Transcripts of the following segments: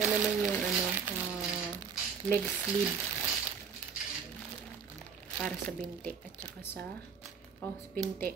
Ito naman yung ano, leg sleeve. Para sa binti. At saka sa, binti.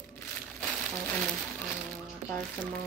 Para sa mga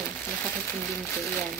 masakit yung binti. Yan.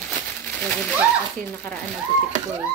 Kasi nakaraan nagupit ko eh.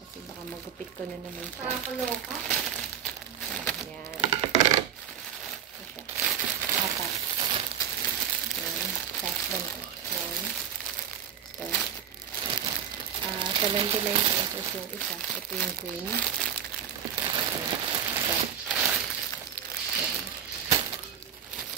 Kasi baka magupit ko na naman siya. Yan. Ito siya. Apat. Yan. Sasban ko. Yan. Ito. 79 pesos yung isa. Ito yung queen.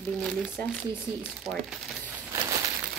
Binili sa CC Sport.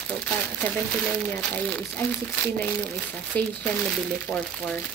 So, 79 yata yung isa. Ay, 69 yung isa. Sale siya nabili. 44.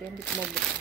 Hindi ko mabukas.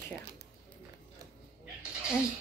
Siya. Ay!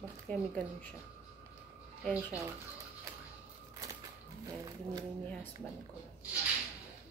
Bakit kaya may ganun siya? Ayan siya. Ayan, binili ni husband ko.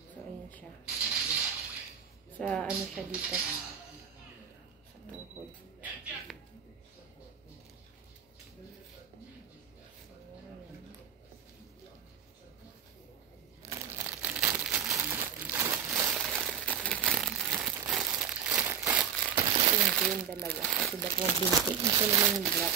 So, ayan siya. Sa ano siya dito? Sa tuhod. Yung dalawa. Kasi ba't yung binti. Ito naman yung black.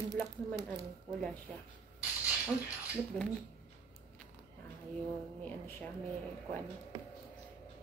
Yung black naman wala siya. Ay, look ganun. Yun. May ano siya. May kwan.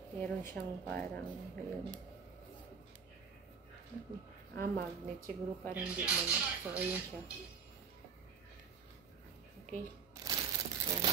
Meron siyang parang ayun. Magnet. Siguro parang hindi naman. So, ayun siya. Okay. Ayan.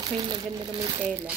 Okay, maganda na may tela.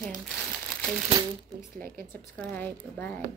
Ayan. Thank you. Please like and subscribe. Bye-bye.